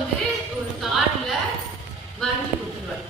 வந்து ஒரு கார்டுல வரைஞ்சி கொடுத்துருவாரு.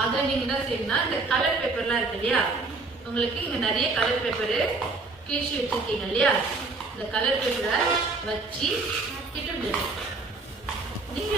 அதை நீங்க என்ன செய்யணும்னா இந்த கலர் பேப்பர்லாம் இருக்கு இல்லையா, உங்களுக்கு இங்க நிறைய கலர் பேப்பரு கிழிச்சு வச்சிருக்கீங்க இல்லையா, இந்த கலர் பேப்பரை வச்சு திட்டு நீங்க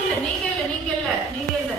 இல்ல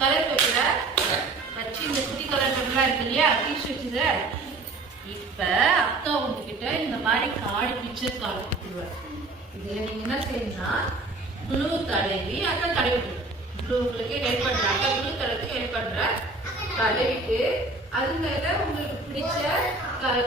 கலர் பேப்பரை வச்சு இந்த குட்டி கலர் பேப்பர்லாம் இருக்கு இல்லையா கிழிச்சு வச்சுத. இப்ப அக்கா உங்ககிட்ட இந்த மாதிரி கார்டு பிக்சர் கார்டு கொடுத்துருவாரு. இதுல நீங்க என்ன செய்யணும்னா ப்ளூ தடவி அக்கா தடவி ப்ளூ உங்களுக்கு ஹெல்ப் பண்ற அக்கா ப்ளூ தடவுக்கு ஹெல்ப் பண்ற தடவிட்டு அது மேல உங்களுக்கு பிடிச்ச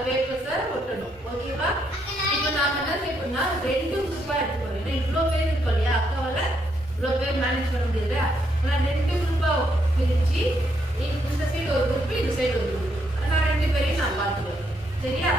பேப்பர்ஸை ஒட்டணும். ஓகேவா? இப்போ நாம என்ன செய்யணும்னா 2 குரூப்பா எடுத்துக்கணும். ஏன்னா இவ்வளோ பேர் இருக்கோம் இல்லையா, அக்காவால இவ்வளோ பேர் மேனேஜ் பண்ண முடியாது. ஆனால் 2 குரூப்பா பிரிச்சு இந்த சைடு ஒரு குரூப் இந்த சைடு ஒரு குரூப், நான் 2 பேரையும் நான் பார்த்துக்குவேன். சரியா?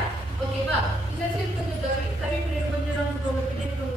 ஓகேவா? இந்த சைடு கொஞ்சம் தவி பின்னாடி கொஞ்சம் ரவுண்ட் போங்க, பின்னாடி கொஞ்சம்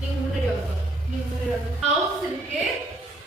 நீங்க முன்னாடி வைப்போம். நீங்க முன்னாடி ஹவுஸ் இருக்கு,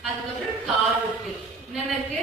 அதுக்கப்புறம் கார் இருக்கு. எனக்கு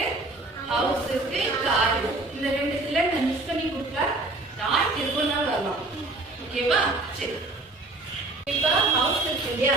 ஹவுஸ் இருக்கு, கார் இருக்கு. இந்த 2த்துல நான் மிஸ் பண்ணி கொடுத்தா யார் திருப்பனாலும் வரலாம். ஓகேவா? சரி, இப்போ ஹவுஸ் இருக்கு இல்லையா,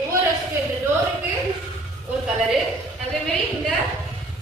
ஒவ்வொரு இந்த டோருக்கு ஒரு கலரு, அதே மாதிரி இந்த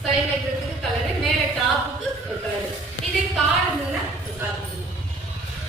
சைடு வைக்கிறதுக்கு கலரு, மேலே டாப்புக்கு ஒரு கலரு. இதே கார் இருந்ததுன்னா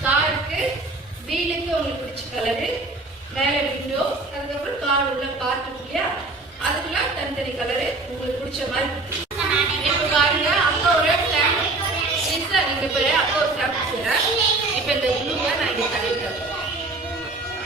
காருக்கு வீலுக்கு உங்களுக்கு பிடிச்ச கலரு, மேலே விண்டோ, அதுக்கப்புறம் கார் உள்ள பார்ட் இருக்கு இல்லையா, அதுக்குள்ள தனித்தனி கலரு உங்களுக்கு பிடிச்ச மாதிரி. இப்போ பாருங்க, அக்கா ஒரு நீங்க இப்போ அக்கா ஒரு ஸ்டாம்ப் இப்போ இந்த ப்ளூவை நான் இங்கே தடவிட்டேன்.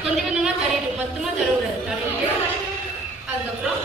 கொஞ்சம் கொஞ்சமா தடவிட்டு மொத்தமா தடவிடாது, தடவிட்டு அதுக்கப்புறம்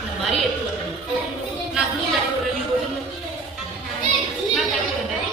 இந்த மாதிரி எடுத்து வரணும். நான் ப்ளூ தடவி விடுறேன், நீ போடுங்க. நான் தடவி விடுறேன்.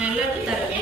நல்லா தடவி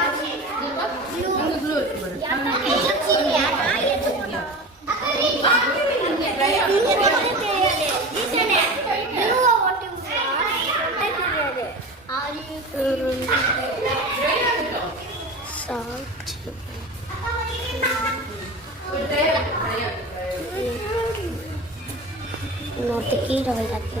No te quiero ver aquí.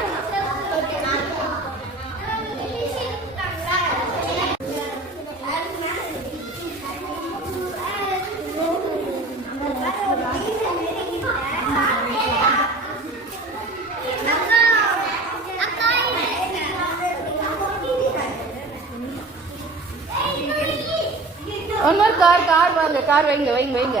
One more car வாங்க, கார் வைங்க வைங்க வைங்க.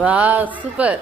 வா சூப்பர்.